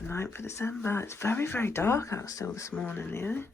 the 9th of December. It's very, very dark out still this morning, Leo.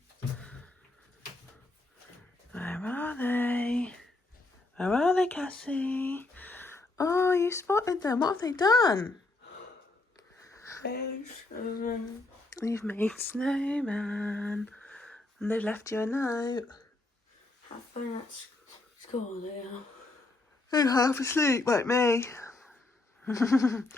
Where are they? Where are they, Cassie? Oh, you spotted them. What have they done? You've made snowman. And they've left you a note. Have fun at school, Leo. And half asleep like me.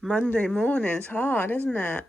Monday morning's hard, isn't it?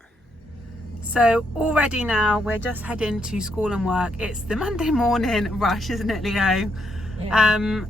So already now we're just heading to school and work. It's the Monday morning rush, isn't it, Leo? Yeah.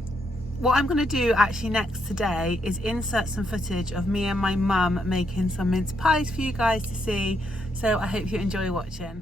What I'm going to do actually next today is insert some footage of me and my mum making some mince pies for you guys to see. So I hope you enjoy watching.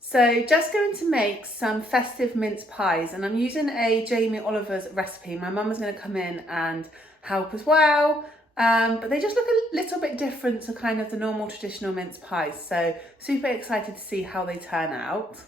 So just going to make some festive mince pies, and I'm using a Jamie Oliver's recipe. My mum is going to come in and help as well. But they just look a little bit different to kind of the normal traditional mince pies. So super excited to see how they turn out.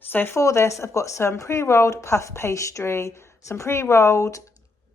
So for this, I've got some pre-rolled puff pastry, some pre-rolled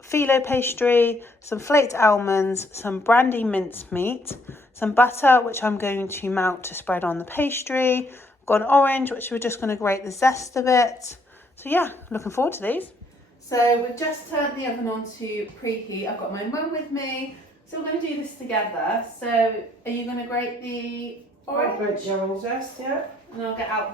phyllo pastry, some flaked almonds, some brandy mincemeat, some butter, which I'm going to melt to spread on the pastry. I've got an orange, which we're just going to grate the zest of it. So yeah, looking forward to these. So we've just turned the oven on to preheat. I've got my mum with me. So we're going to do this together. So are you going to grate the orange? I'll grate the orange zest, yeah. And I'll get out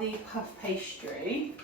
the puff pastry.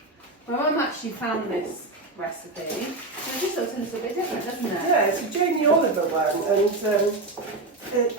My mum actually found this recipe. And it just looks a little bit different, doesn't it? Yeah, it's a Jamie Oliver one, and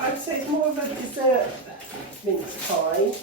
I'd say it's more of a dessert mince pie.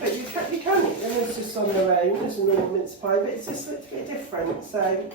But you can eat them as just on their own as a normal mince pie, but it's just a little bit different. So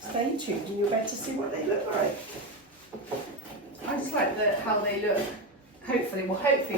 stay tuned and you'll get to see what they look like. I just like how they look. Hopefully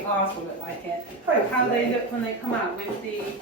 ours will look like it. Hopefully. How they look when they come out with the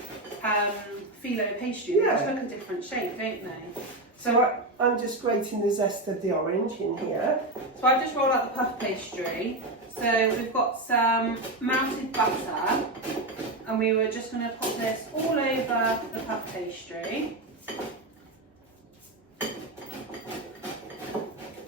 phyllo pastry. They just Yeah. look a different shape, don't they? So I'm just grating the zest of the orange in here. So I've just rolled out the puff pastry. So we've got some melted butter, and we were just going to put this all over the puff pastry.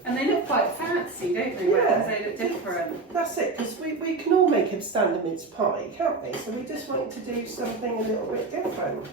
And they look quite fancy, don't they? Yeah. Because they look different. That's it, because we can all make a standard mince pie, can't we? So we just wanted to do something a little bit different.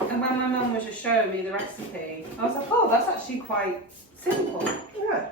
And when my mum was just showing me the recipe, I was like, oh, that's actually quite simple. Yeah.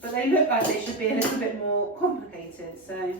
But they look like they should be a little bit more complicated, so.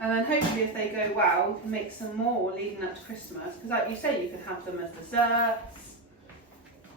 And then hopefully if they go well, we can make some more leading up to Christmas. Because like you say, you could have them as desserts.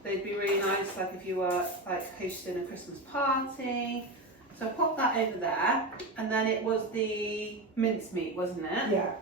They'd be really nice, like if you were like hosting a Christmas party. So pop that over there. And then it was the mincemeat, wasn't it? Yeah.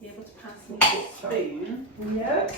You able to pass me the spoon? Yeah.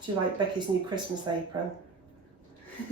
Do you like Becky's new Christmas apron?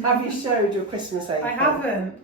Have you showed your Christmas apron? I haven't.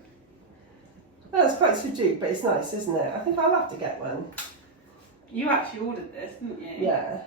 Well, it's quite subdued, but it's nice, isn't it? I think I'll have to get one. You actually ordered this, didn't you? Yeah.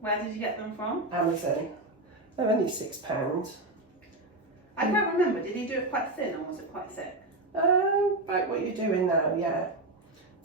Where did you get them from? Amazon. They're only £6. I can't remember. Did he do it quite thin or was it quite thick? About what you're doing now, yeah.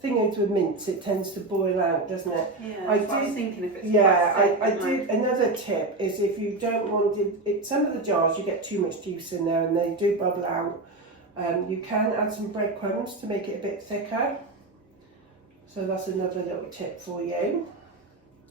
Thing is with mince, it tends to boil out, doesn't it? Yeah, I was thinking if it's yeah, quite thick. I do. Another tip is if you don't want it, some of the jars you get too much juice in there and they do bubble out. You can add some breadcrumbs to make it a bit thicker. So that's another little tip for you.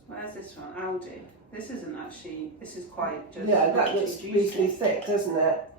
Where's this one? Aldi. This isn't actually, this is quite just. Yeah, that looks juicy. reasonably thick, doesn't it?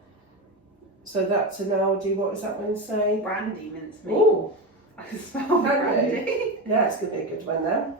So that's an Aldi, what does that one say? Brandy mincemeat. Oh, I can smell brandy. yeah, it's going to be a good one then.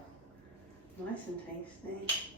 Nice and tasty.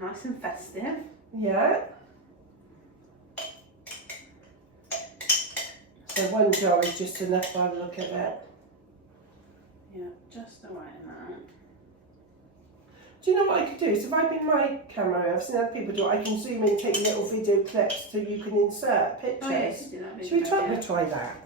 Nice and festive. Yeah. So one jar is just enough by the look of it. Yeah, just the right amount. Do you know what I could do? So if I bring my camera, I've seen other people do it, I can zoom in, take little video clips so you can insert pictures. Oh, yeah, you could do that. Should we try that?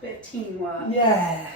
Bit of teamwork. Yeah.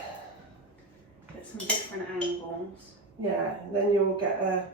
Get some different angles. Yeah, then you'll get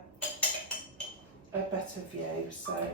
a better view. So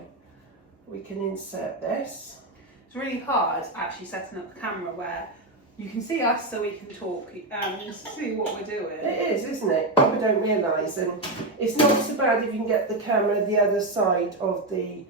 we can insert this. It's really hard actually setting up the camera where you can see us so we can talk and see what we're doing. It is, isn't it? People don't realise, and it's not so bad if you can get the camera the other side of the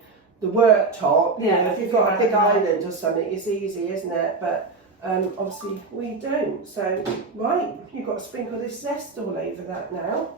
the worktop. You Yeah, know, if you've got a big island or something, it's easy, isn't it? But obviously we don't. So right, you've got to sprinkle this zest all over that now.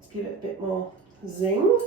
Let's give it a bit more zing.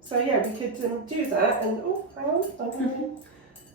So yeah, we could do that. And oh, hang on,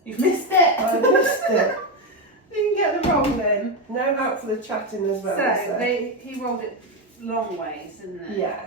You've missed it. I missed it. You can get the roll then. No help for the chatting as well. So he rolled it long ways, didn't it? Yeah.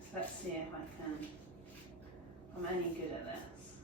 So let's see if I can. I'm any good at this.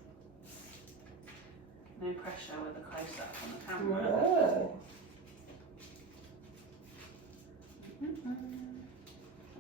No pressure with the close up on the camera. Wow.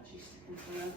Actually sticking to the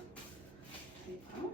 paper.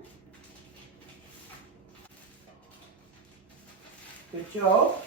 Good job.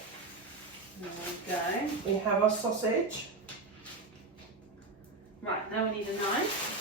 There we go. We have our sausage. Right, now we need a knife.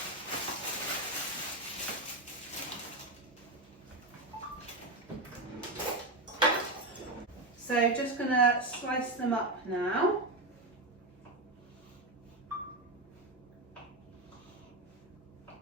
So just gonna slice them up now.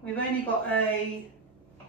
We've only got a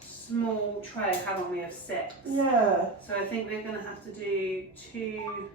small tray, haven't we, of 6? Yeah. So I think we're gonna have to do 2.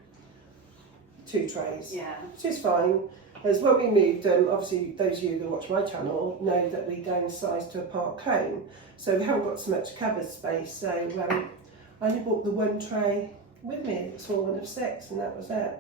2 trays. Yeah. Which is fine. As when we moved, obviously those of you that watch my channel know that we downsized to a park home. So we haven't got so much cupboard space. So I only bought the 1 tray with me, the small one of 6, and that was it.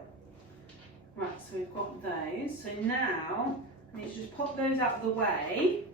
Right, so we've got those. So now I need to just pop those out of the way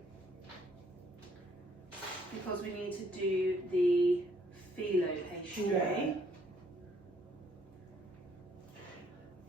because we need to do the phyllo pastry. Yeah.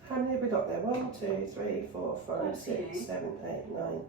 How many have we got there? 1, 2, 3, 4, 5, 6, 7, 8, 9,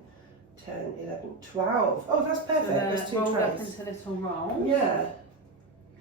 10, 11, 12. Oh, that's perfect. So There's 2 rolled up trays. into little rolls. Yeah.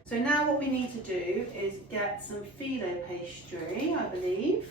So now what we need to do is get some phyllo pastry, I believe.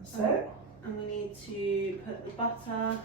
That's it. And we need to put the butter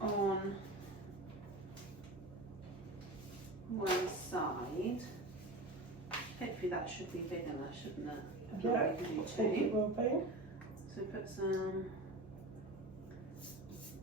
on one side. Hopefully that should be big enough, shouldn't it? If not, Yeah, we can do I think 2. it will be. So put some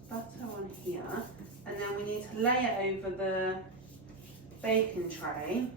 butter on here, and then we need to lay it over the baking tray,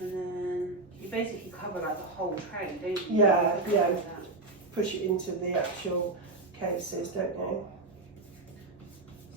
and then you basically cover like the whole tray, don't you? Yeah, You yeah. cover that. Push it into the actual cases, don't you?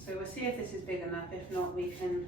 So we'll see if this is big enough. If not, we can.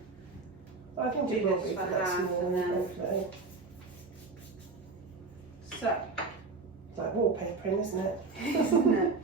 I think Do it will this be for for that half small, and then- hopefully. So, It's like wallpapering, isn't it? isn't it?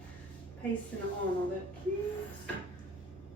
Pasting it on, although it keeps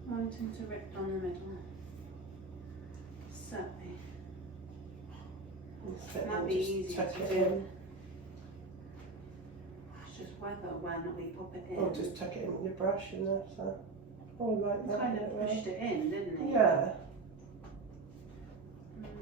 wanting to rip down the middle. So, So might we'll be just easier tuck to it do. in. It's just whether when we pop it in. Or just tuck it in with your brush and that's that. All like that. Kind of that way. pushed it in, didn't it? Yeah.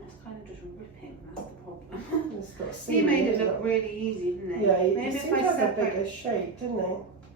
It's kind of just ripping, that's the problem. It's got a He made it seam, look really easy, didn't he? Yeah, he Maybe seemed if to I have a separate, bigger shape, didn't he?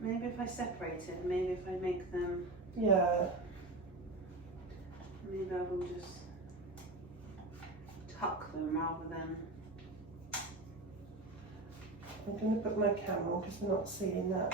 maybe if I separate it, maybe if I make them, Yeah. maybe I will just tuck them rather than. I'm going to put my camera on because I'm not seeing that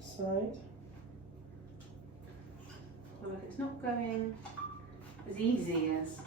side. Well, look, it's not going as easy as.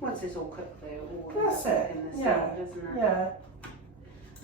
Once it's all cooked though, all That's it, in the yeah, same, doesn't it? Yeah.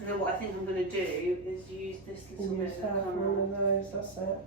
And then what I think I'm going to do is use this little Use bit half of one of those, that's it.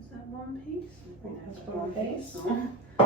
Is that one piece? I think No, that's one piece. I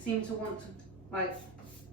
seem to want to like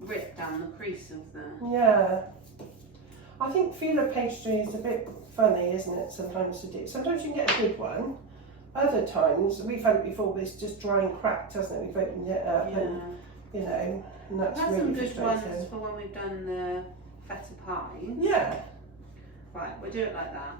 rip down the crease of the. Yeah. I think phyllo pastry is a bit funny, isn't it, sometimes to do. Sometimes you can get a good one. Other times, we've had it before, but it's just dry and cracked, hasn't it? We've opened it up and, you know, and that's We've had really some good frustrating. ones for when we've done the feta pies. Yeah. Right, we'll do it like that.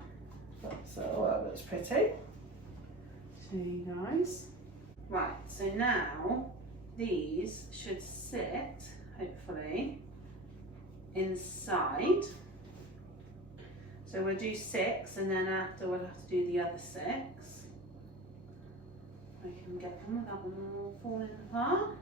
So that looks pretty. So you guys. Right, so now these should sit, hopefully, inside. So we'll do 6 and then after we'll have to do the other 6. I can get them without them all falling apart.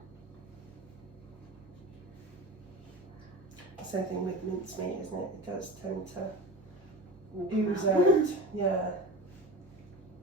The same thing with mincemeat, isn't it? It does tend to, you know, fall apart. Yeah, it's kind of pushing it in, didn't it? Maybe if I separate it, maybe if I make them. Yeah, all come ooze out. out. Yeah.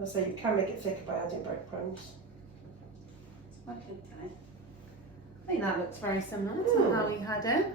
I say you can make it thicker by adding breadcrumbs. Okay. I think that looks very similar to how we had it.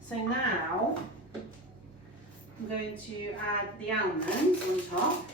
So now I'm going to add the almonds on top.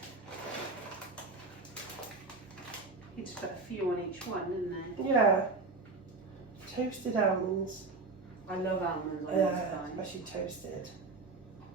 You just put a few on each one, didn't they? Yeah. Toasted almonds. I love almonds on Yeah, this time. especially toasted.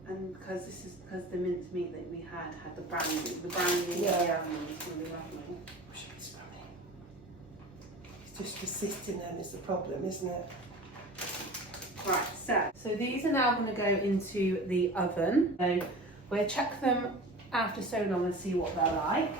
And because the mince meat that we had the brownie, the brownie Yeah. and the almonds really lovely. It's just persisting then is the problem, isn't it? Right, so these are now going to go into the oven. So we'll check them after so long and see what they're like.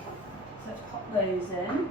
So let's pop those in.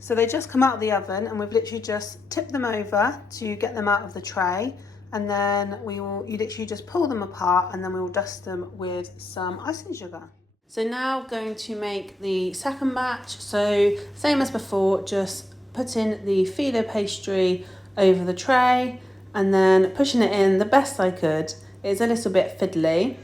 So they just come out of the oven and we've literally just tipped them over to get them out of the tray. And then you literally just pull them apart and then we will dust them with some icing sugar. So now going to make the second batch. So same as before, just putting the filo pastry over the tray and then pushing it in the best I could. It's a little bit fiddly.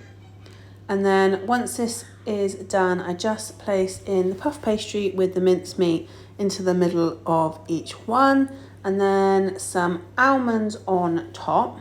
And then once this is done, I just place in the puff pastry with the mincemeat into the middle of each one and then some almonds on top.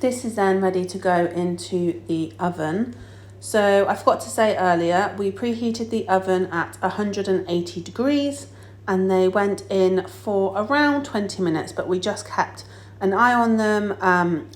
This is then ready to go into the oven. So I forgot to say earlier, we preheated the oven at 180 degrees and they went in for around 20 minutes, but we just kept an eye on them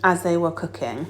as they were cooking.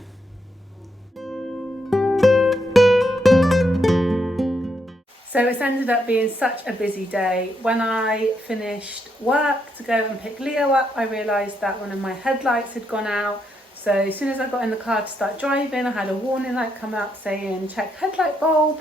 So it's ended up being such a busy day. When I finished work to go and pick Leo up, I realised that one of my headlights had gone out. So as soon as I got in the car to start driving, I had a warning light come up saying check headlight bulb.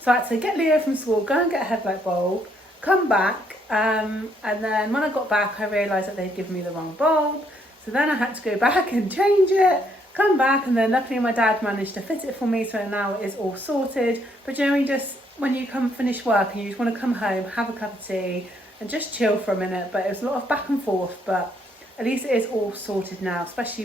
So I had to get Leo from school, go and get a headlight bulb, come back, and then when I got back I realised that they'd given me the wrong bulb. So then I had to go back and change it, come back, and then luckily my dad managed to fit it for me, so now it is all sorted. But generally just when you come finish work and you just want to come home, have a cup of tea and just chill for a minute. But it was a lot of back and forth, but at least it is all sorted now, especially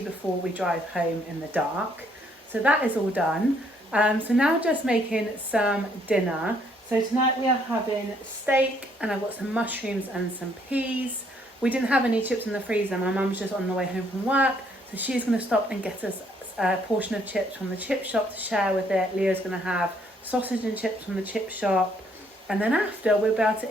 before we drive home in the dark. So that is all done. So now just making some dinner. So tonight we are having steak and I've got some mushrooms and some peas. We didn't have any chips in the freezer. My mum's just on the way home from work. So she's going to stop and get us a portion of chips from the chip shop to share with it. Leo's going to have sausage and chips from the chip shop. And then after we'll be able to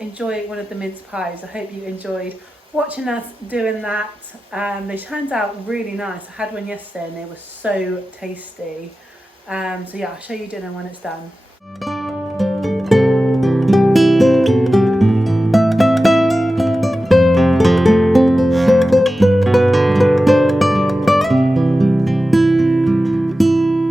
enjoy one of the mince pies. I hope you enjoyed watching us doing that. They turned out really nice. I had one yesterday and they were so tasty. So yeah, I'll show you dinner when it's done.